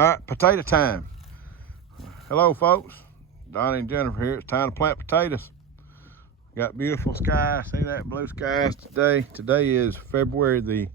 right, potato time. Hello, folks. Donnie and Jennifer here. It's time to plant potatoes. Got beautiful skies. See that blue skies today? Today is February the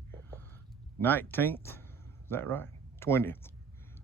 19th. Is that right? 20th,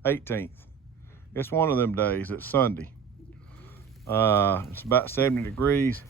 18th. It's one of them days. It's Sunday. It's about 70 degrees.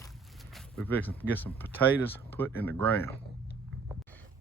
We're fixing to get some potatoes put in the ground.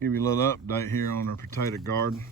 Give you a little update here on our potato garden.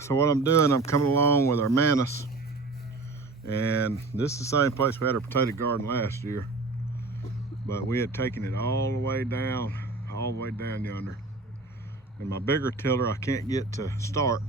So what I'm doing, I'm coming along with our Manus, and this is the same place we had our potato garden last year, but we had taken it all the way down yonder. And my bigger tiller I can't get to start,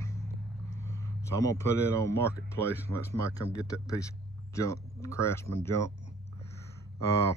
so I'm gonna put it on Marketplace and let somebody come get that piece of junk, Craftsman junk. And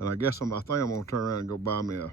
I guess I think I'm gonna turn around and go buy me a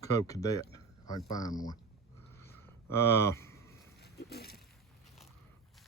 Cub Cadet if I can find one.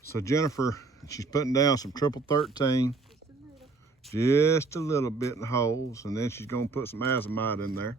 So Jennifer, she's putting down some triple 13, just a little bit in the holes, and then she's gonna put some azomite in there.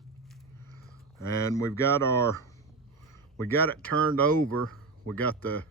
And we got it turned over. We got a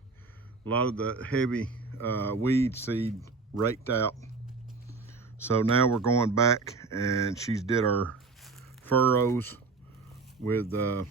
lot of the heavy weed seed raked out. So now we're going back, and she's did our furrows with the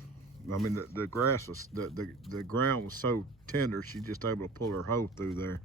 grass was the ground was so tender, she's just able to pull her hoe through there,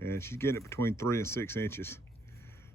and she's getting it between 3 and 6 inches.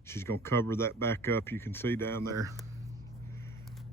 She's gonna cover that back up, you can see down there,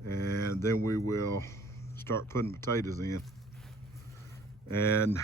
and then we will start putting potatoes in. And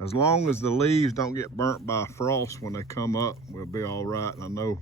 as long as the leaves don't get burnt by frost when they come up, we'll be all right. And I know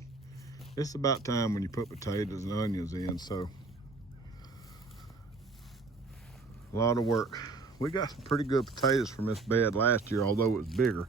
it's about time when you put potatoes and onions in, so a lot of work. We got some pretty good potatoes from this bed last year, although it was bigger.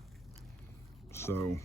So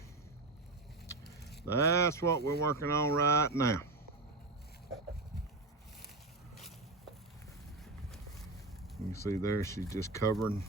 that's what we're working on right now. You can see there, she's just covering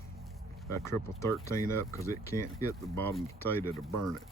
that triple 13 up because it can't hit the bottom potato to burn it.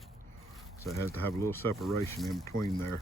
So it has to have a little separation in between there.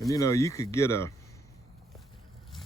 And you know, you could get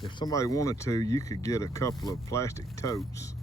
if somebody wanted to, you could get a couple of plastic totes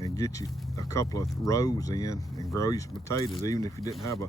and get you a couple of rows in and grow you some potatoes, even if you didn't have a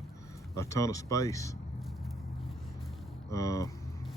ton of space.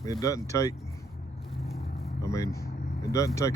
It doesn't take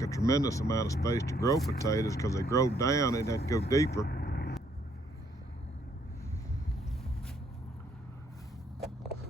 a tremendous amount of space to grow potatoes, because they grow down, it'd have to go deeper.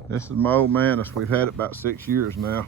This is my old Manus. We've had it about 6 years now.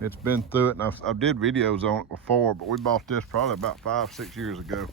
It's been through it, and I did videos on it before, but we bought this probably about 5 or 6 years ago.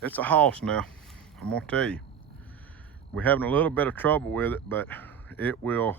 It's a hoss now, I'm gonna tell you. We're having a little bit of trouble with it, but it will,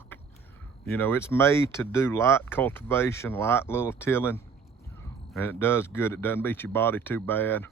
you know, it's made to do light cultivation, light little tilling, and it does good. It doesn't beat your body too bad.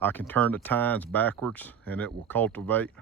I can turn the tines backwards and it will cultivate.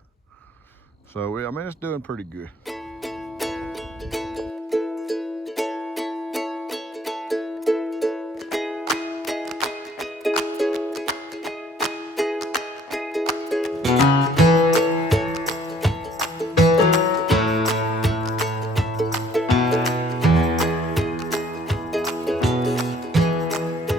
So, I mean, it's doing pretty good.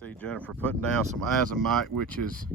See Jennifer putting down some azomite, which is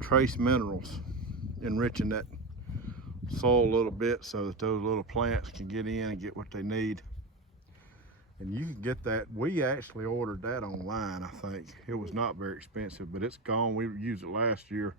trace minerals, enriching that soil a little bit so that those little plants can get in and get what they need. And you can get that. We actually ordered that online, I think. It was not very expensive, but it's gone. We used it last year,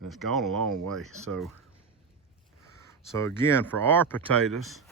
and it's gone a long way. So again, for our potatoes,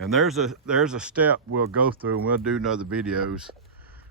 and there's a step we'll go through, and we'll do another videos.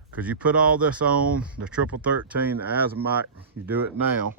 Because you put all this on, the triple 13, the azomite, you do it now.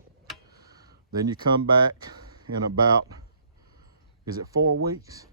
Then you come back in about, is it 4 weeks?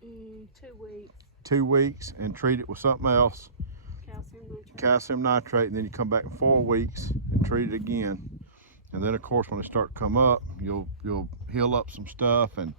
2 weeks. 2 weeks, and treat it with something else. Calcium nitrate, and then you come back in 4 weeks and treat it again. And then of course when they start to come up, you'll heal up some stuff, and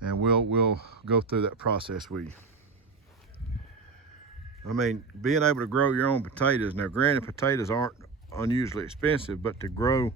and we'll go through that process with you. I mean, being able to grow your own potatoes, now granted potatoes aren't unusually expensive, but to grow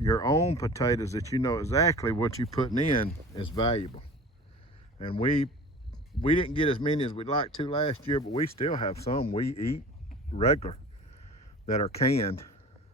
your own potatoes that you know exactly what you're putting in is valuable. And we didn't get as many as we'd like to last year, but we still have some we eat regular that are canned.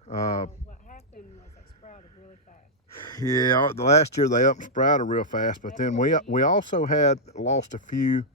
What happened was they sprouted really fast. Yeah, the last year they up and sprouted real fast, but then we also had lost a few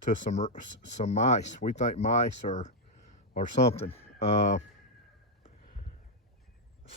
to some mice. We think mice or something. So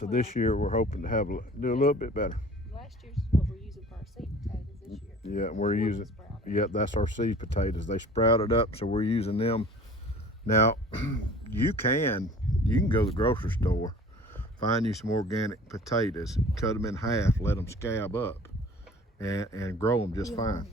this year we're hoping to do a little bit better. Last year's is what we're using for our seed potatoes this year. Yeah, we're using. Yep, that's our seed potatoes. They sprouted up, so we're using them. Now, you can go to the grocery store, find you some organic potatoes, cut them in half, let them scab up, and grow them just fine.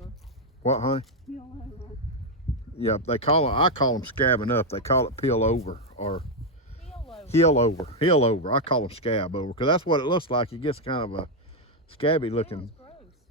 What, honey? Yeah, I call them scabbing up. They call it peel over or heel over. I call them scab over because that's what it looks like. It gets kind of a scabby looking.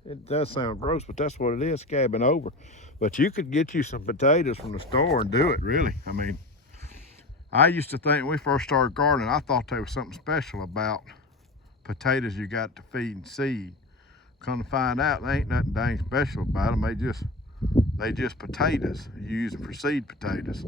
It does sound gross, but that's what it is, scabbing over. But you could get you some potatoes from the store and do it, really. I mean, I used to think when we first started gardening, I thought there was something special about potatoes you got to feed and seed. Come to find out, there ain't nothing dang special about them. They just potatoes. You use them for seed potatoes.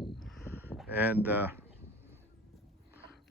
And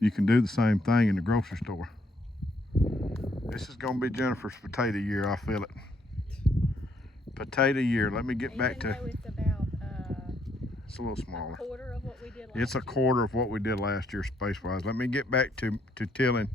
you can do the same thing in the grocery store. This is gonna be Jennifer's potato year, I feel it. Potato year. Let me get back to. It's about It's a little smaller. a quarter of what we did last It's a quarter of what we did last year space-wise. Let me get back to tilling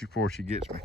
before she gets me.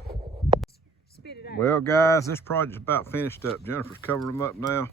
Spit it out. Well, guys, this project's about finished up. Jennifer's covering them up now.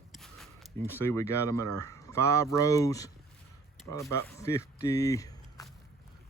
You can see we got them in our 5 rows, probably about 50,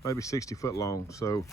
maybe 60 foot long. So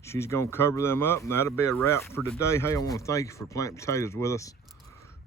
she's gonna cover them up, and that'll be a wrap for today. Hey, I wanna thank you for planting potatoes with us.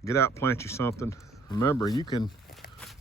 Get out, plant you something. Remember, you can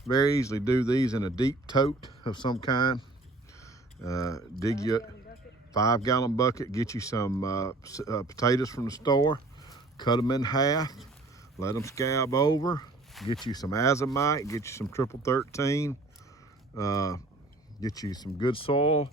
very easily do these in a deep tote of some kind. Dig you a 5-gallon bucket, get you some potatoes from the store, cut them in half, let them scab over, get you some azomite, get you some triple 13, get you some good soil,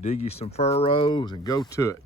dig you some furrows, and go to it.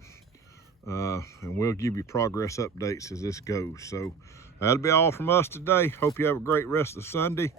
And we'll give you progress updates as this goes. So that'll be all from us today. Hope you have a great rest of Sunday.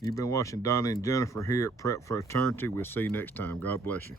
You've been watching Donnie and Jennifer here at Prep for Eternity. We'll see you next time. God bless you.